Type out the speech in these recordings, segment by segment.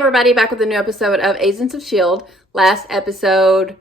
everybody, back with a new episode of Agents of S.H.I.E.L.D. Last episode,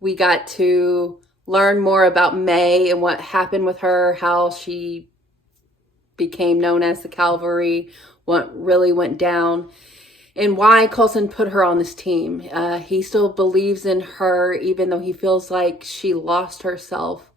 we got to learn more about May and what happened with her, how she became known as the Cavalry, what really went down, and why Coulson put her on this team. He still believes in her, even though he feels like she lost herself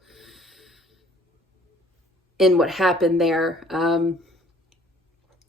in what happened there.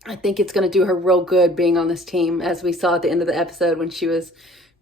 I think it's going to do her real good being on this team, as we saw at the end of the episode when she was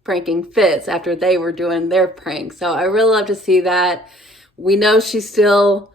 pranking Fitz after they were doing their prank. So I really love to see that. We know she's still,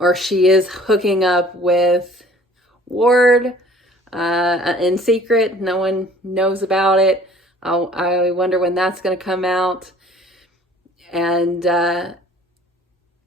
or she is hooking up with Ward in secret. No one knows about it. I wonder when that's going to come out. And,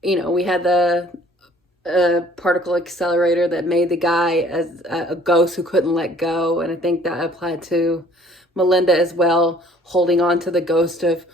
we had the particle accelerator that made the guy as a ghost who couldn't let go, and I think that applied to Melinda as well, holding on to the ghost of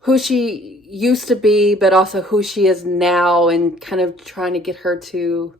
who she used to be but also who she is now, and kind of trying to get her to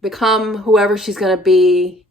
become whoever she's going to be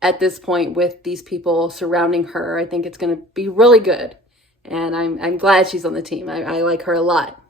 at this point with these people surrounding her. I think it's going to be really good, and I'm glad she's on the team. I like her a lot,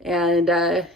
and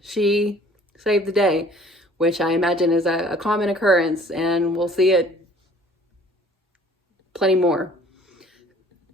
she saved the day, which I imagine is a common occurrence, and we'll see it plenty more.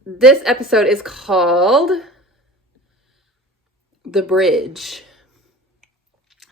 This episode is called The Bridge.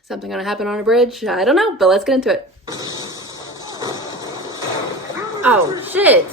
Something gonna happen on a bridge? I don't know, but let's get into it. Oh, shit.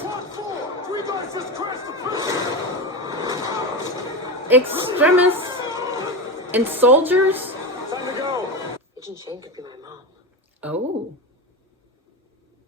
Extremists and soldiers? Agent Shane could be my mom. Oh.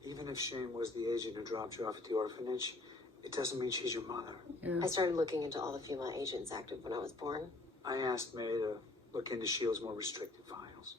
Even if Shane was the agent who dropped you off at the orphanage, it doesn't mean she's your mother. Yeah. I started looking into all the female agents active when I was born. I asked May to look into S.H.I.E.L.D's more restricted files.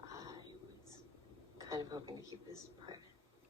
I was kind of hoping to keep this private.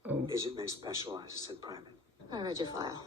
Oh. Agent May specializes in private. I read your file.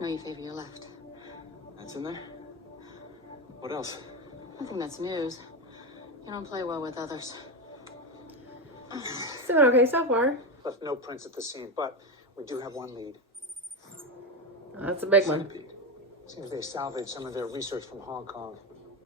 Know you favor your left. That's in there? What else? I think that's news. You don't play well with others. So okay so far. Left no prints at the scene, but we do have one lead. That's a big one. Centipede. Seems they salvaged some of their research from Hong Kong.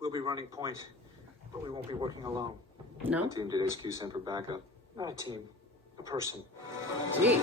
We'll be running point, but we won't be working alone. No? What team did HQ send for backup? Not a team, a person. Jeez.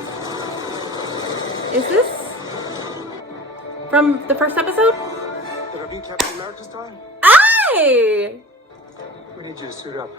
Is this from the first episode? Did I beat Captain America this time? Hey! We need you to suit up.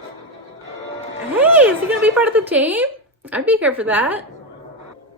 Hey, is he gonna be part of the team? I'd be here for that.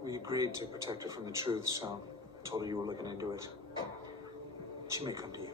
We agreed to protect her from the truth, so I told her you were looking into it. She may come to you.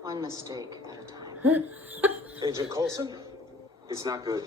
One mistake at a time. Agent Coulson? It's not good.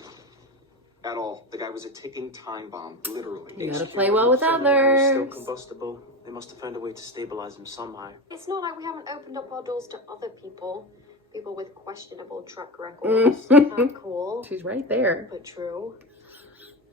At all. The guy was a ticking time bomb, literally. You gotta play well with others. Still combustible. They must have found a way to stabilize him somehow. It's not like we haven't opened up our doors to other people. People with questionable track records. Not cool, She's right there. but true.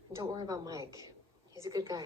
And don't worry about Mike. He's a good guy.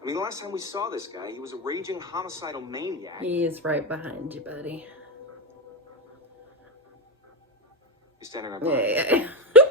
I mean, the last time we saw this guy, he was a raging homicidal maniac. He is right behind you, buddy. He's standing right Yeah, behind me. yeah.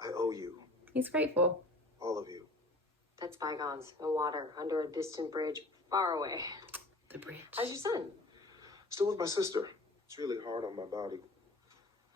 I owe you. He's grateful. All of you. That's bygones. No water, under a distant bridge, far away. The bridge. How's your son? Still with my sister. It's really hard on my body.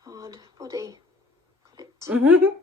Odd body. Got it. Mm-hmm.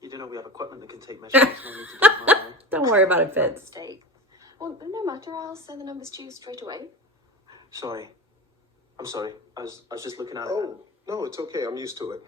You do know we have equipment that can take measurements. No need to get mine, right? Don't worry about it, Fitz. Mistake. Well, no matter. I'll send the numbers to you straight away. Sorry. I'm sorry. I was just looking at it. Oh, no, it's okay. I'm used to it.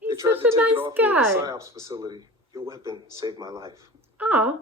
He's They tried such to a take it nice off me at the guy. PSYOPs facility. Your weapon saved my life. Aw.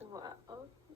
Wow.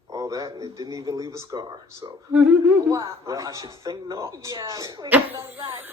All that, and it didn't even leave a scar, so. Wow. Well, I should think not. Yeah, we can have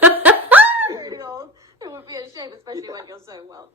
that. Pretty old. It would be a shame, especially when you're so well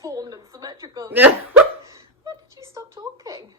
formed and symmetrical. Yeah. When did you stop talking?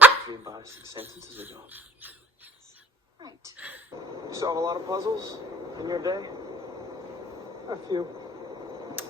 Only 3 embarrassing sentences ago. Right. You solve a lot of puzzles in your day? A few.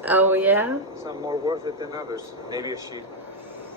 Oh, yeah? Some more worth it than others. Maybe if she'd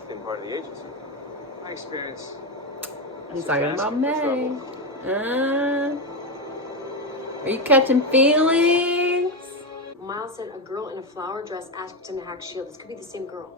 been part of the agency. My experience. He's talking about May. Are you catching feelings? My said a girl in a flower dress asked him to hack S.H.I.E.L.D. This could be the same girl.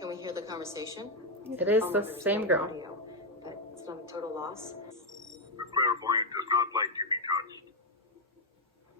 Can we hear the conversation? It is Oh, the there's same no girl. audio, but it's not a total loss. The clairvoyant does not like to be touched.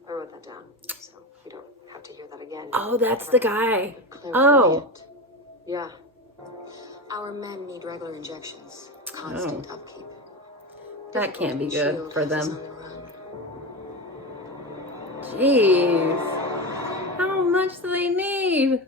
I wrote that down, so we don't have to hear that again. Oh, that's the guy. Clairvoyant. Oh. Yeah. Our men need regular injections. Constant upkeep. That can't be good S.H.I.E.L.D. for has us them. on the run. Jeez. How much do they need?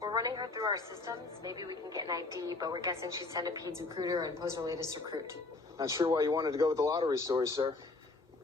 We're running her through our systems. Maybe we can get an ID, but we're guessing she's Centipede's recruiter and Poe's her latest recruit. Not sure why you wanted to go with the lottery story, sir.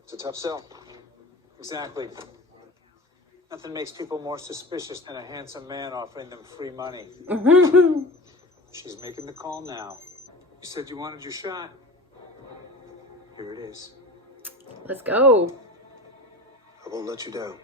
It's a tough sell. Exactly. Nothing makes people more suspicious than a handsome man offering them free money. She's making the call now. You said you wanted your shot. Here it is. Let's go. I won't let you down.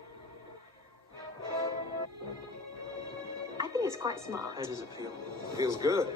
I think it's quite smart. How does it feel? Feels good.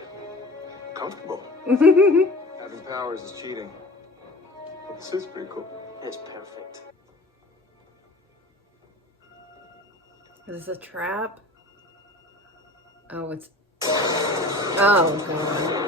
Comfortable. Having powers is cheating. But this is pretty cool. It's perfect. Is this a trap? Oh, it's... Oh, God.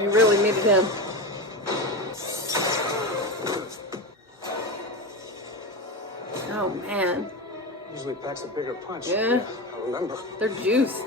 You really needed him. Oh, man. Usually packs a bigger punch. Yeah, I remember. they're juiced.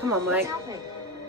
Come on, Mike. What's happening?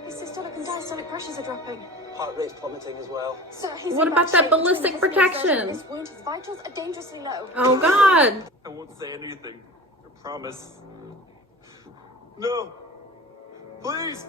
His systolic and diastolic pressures are dropping. Heart rate's plummeting as well. So he's What in about bad that shape. ballistic Between his protection? version of this wound, his vitals are dangerously low. Oh, God. I won't say anything. I promise. No. Please.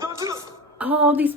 Don't do it. Oh, these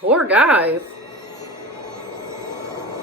poor guys.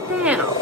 Damn.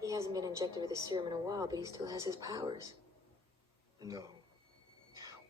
He hasn't been injected with a serum in a while, but he still has his powers. No.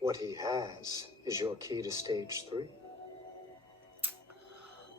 What he has is your key to stage 3.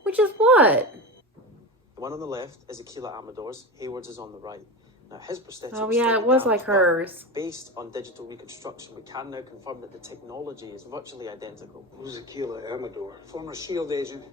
Which is what? The one on the left is Aquila Amador's. Hayward's is on the right. Now, his prosthetic Oh, is yeah, slightly it was damaged, like but hers. Based on digital reconstruction, we can now confirm that the technology is virtually identical. Who's Aquila Amador? Former S.H.I.E.L.D. agent.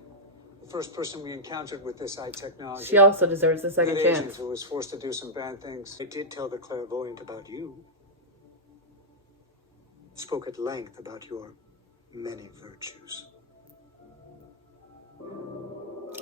The first person we encountered with this eye technology. She also deserves a second Good agent chance. who was forced to do some bad things. I did tell the clairvoyant about you. Spoke at length about your many virtues.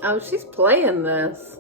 Oh, she's playing this.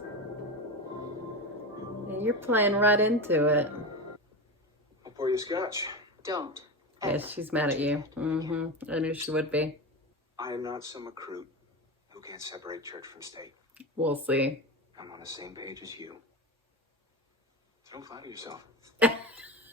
And you're playing right into it. I'll pour you a scotch. Don't. Yes, she's mad at you. I knew she would be. I am not some recruit who can't separate church from state. We'll see. I'm on the same page as you. So don't flatter yourself.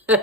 You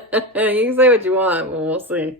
can say what you want, but we'll see.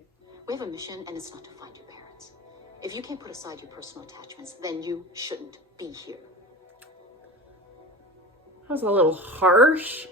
We have a mission, and it's not to find your parents. If you can't put aside your personal attachments, then you shouldn't be here. That was a little harsh.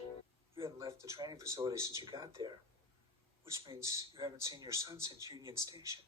You haven't left the training facility since you got there, which means you haven't seen your son since Union Station.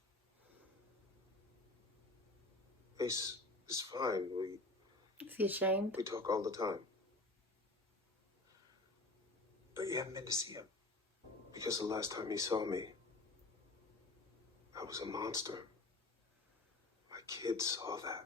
Ace is fine. Is he ashamed? We talk all the time. But you haven't been to see him. Because the last time he saw me, I was a monster. My kids saw that.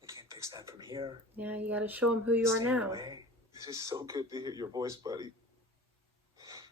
You can't fix that from here. Yeah, you gotta show him who you are Stay now. away. It is so good to hear your voice, buddy.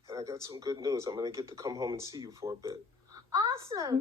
And I got some good news. I'm gonna get to come home and see you for a bit. Awesome.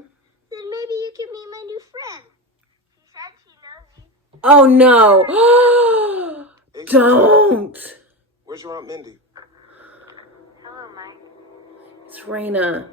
Then maybe you can meet my new friend. She said she knows you. Oh no! Ace, Don't! where's your Aunt Mindy? Hello, Mike. It's Raina.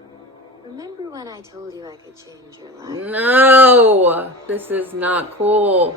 Remember when I told you I could change your life? No! This is not cool.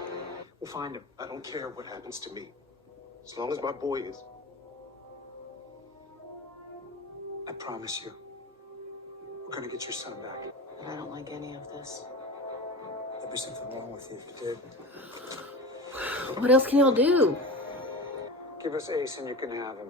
We'll find him. I don't care what happens to me. As long as my boy is. I promise you. We're gonna get your son back. But I don't like any of this. There'd be something wrong with you if you did. What else can y'all do? Give us Ace and you can have him.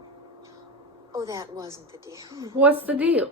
Oh, that wasn't the deal. What's the deal?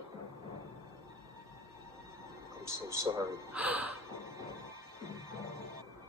I'm so sorry.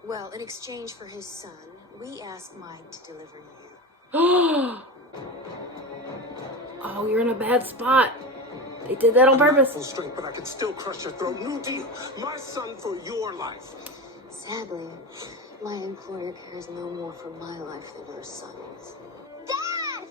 Well, in exchange for his son, we asked Mike to deliver you. Oh, you're in a bad spot. They did that on I'm not at purpose. full strength, but I can still crush your throat. New deal. My son for your life. Sadly, my employer cares no more for my life than her son's. Dad!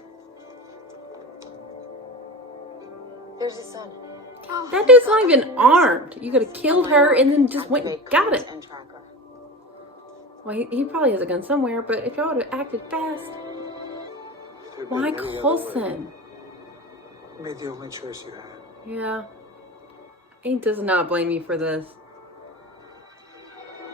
There's his son. That dude's not even armed. You could have killed her and then just went and got it. Well, he probably has a gun somewhere, but if y'all would have acted fast. Why Coulson? You made the only choice you had. Yeah. He does not blame you for this.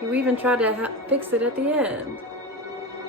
You even tried to fix it at the end.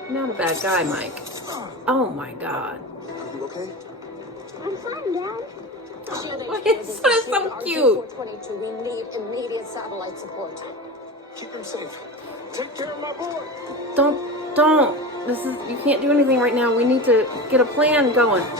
You're not a bad guy, Mike. Oh my God. Are you okay? I'm fine, Dad. It's so cute. We need immediate satellite support. Keep him safe. Take care of my boy. Don't. This is, you can't do anything right now. We need to get a plan going. No!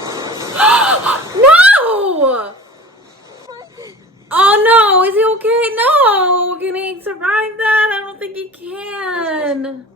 Oh no, is he okay? No! Can he survive that? I don't think he can.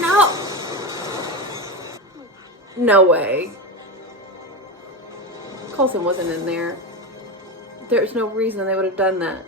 No. No way. Coulson wasn't in there. There's no reason they would have done that.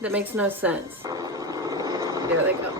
That makes no sense. There they go.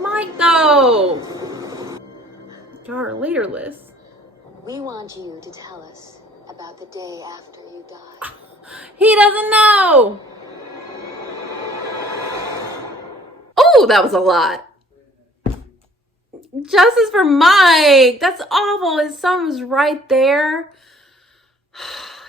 Mike, though! Y'all are leaderless. We want you to tell us about the day after you die. He doesn't know! Oh, that was a lot. Justice for Mike! That's awful. His son was right there.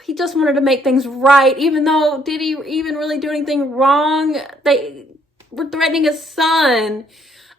He just wanted to make things right, even though, did he even really do anything wrong? They were threatening his son.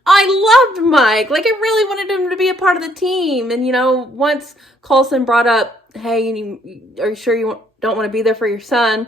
I loved Mike. Like, I really wanted him to be a part of the team. And, you know, once Coulson brought up, hey, are you sure you don't want to be there for your son?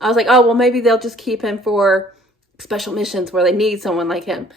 I was like, oh, well, maybe they'll just keep him for special missions where they need someone like him.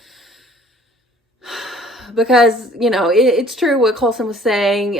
Because, you know, it's true what Coulson was saying.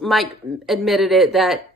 Mike admitted it, that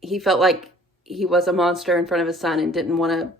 he felt like he was a monster in front of his son and didn't want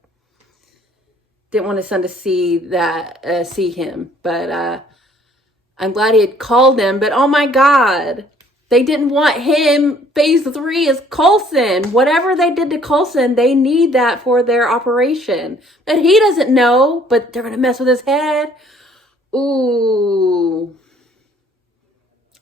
his son to see him. But I'm glad he had called him. But oh my God, they didn't want him. Phase 3 is Coulson. Whatever they did to Coulson, they need that for their operation. But he doesn't know. But they're gonna mess with his head. Ooh.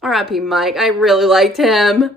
R.I.P. Mike. I really liked him.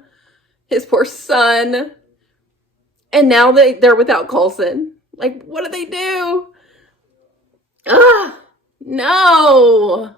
His poor son. And now they're without Coulson. Like, what do they do? Ah, no.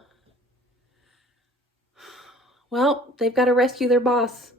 Well, they've got to rescue their boss.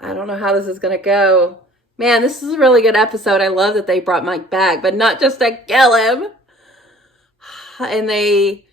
I don't know how this is going to go. Man, this is a really good episode. I love that they brought Mike back, but not just to kill him. And they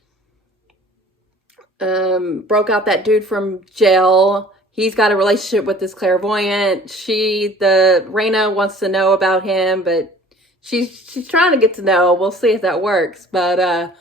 broke out that dude from jail. He's got a relationship with this clairvoyant. Raina wants to know about him, but she's trying to get to know. We'll see if that works. But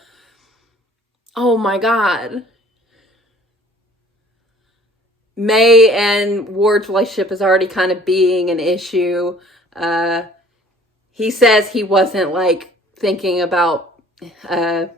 oh my God. May and Ward's relationship is already kind of being an issue. He says he wasn't like thinking about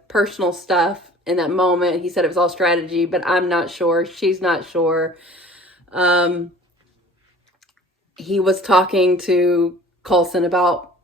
personal stuff in that moment. He said it was all strategy, but I'm not sure. She's not sure. He was talking to Coulson about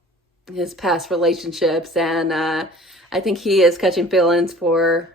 his past relationships, and I think he is catching feelings for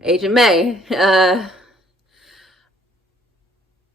Agent May.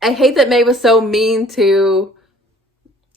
I hate that May was so mean to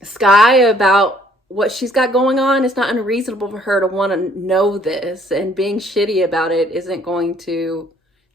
Sky about what she's got going on. It's not unreasonable for her to want to know this, and being shitty about it isn't going to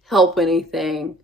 help anything.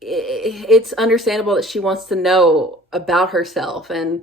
It's understandable that she wants to know about herself, and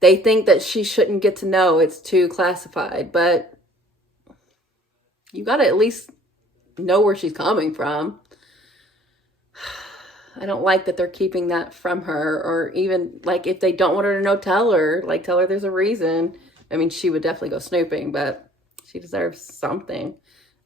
they think that she shouldn't get to know. It's too classified, but you got to at least know where she's coming from. I don't like that they're keeping that from her, or even like if they don't want her to know, tell her there's a reason. I mean, she would definitely go snooping, but she deserves something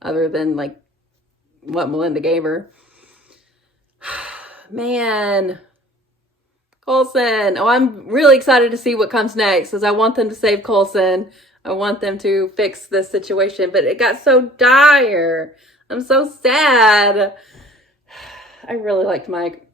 other than like what Melinda gave her. Man, Coulson. Oh, I'm really excited to see what comes next, because I want them to save Coulson. I want them to fix this situation, but it got so dire. I'm so sad. I really liked Mike.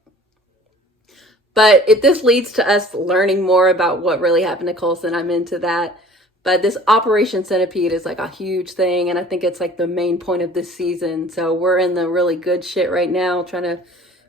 But if this leads to us learning more about what really happened to Coulson, I'm into that. But this Operation Centipede is like a huge thing, and I think it's like the main point of this season. So we're in the really good shit right now, trying to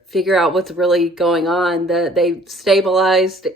figure out what's really going on. They stabilized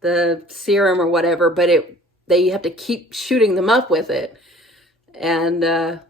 the serum or whatever, but they have to keep shooting them up with it. And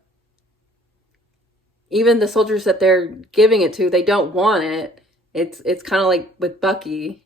even the soldiers that they're giving it to, they don't want it. It's kind of like with Bucky.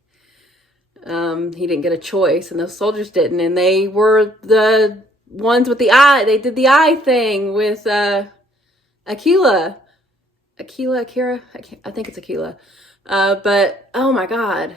He didn't get a choice, and those soldiers didn't. And they were the ones with the eye. They did the eye thing with Akira. I think it's Akira. But oh my God,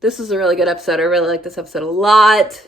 this is a really good episode. I really like this episode a lot.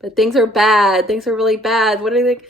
But things are bad. Things are really bad. What do you think?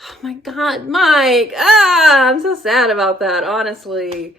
Oh my God, Mike. I'm so sad about that, honestly.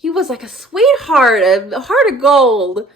He was like a sweetheart, a heart of gold.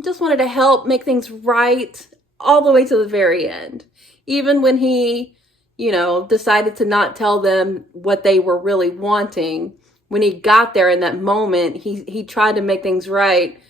Just wanted to help make things right all the way to the very end. Even when he, decided to not tell them what they were really wanting. When he got there in that moment, he tried to make things right.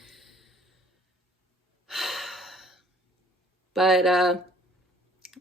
But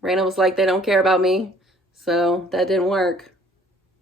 Raina was like, they don't care about me. So that didn't work.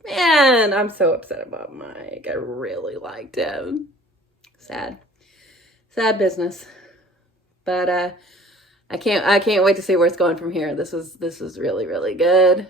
Man, I'm so upset about Mike. I really liked him. Sad business. But I can't wait to see where it's going from here. This is really, really good.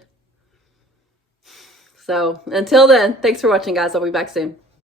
So until then, thanks for watching, guys. I'll be back soon.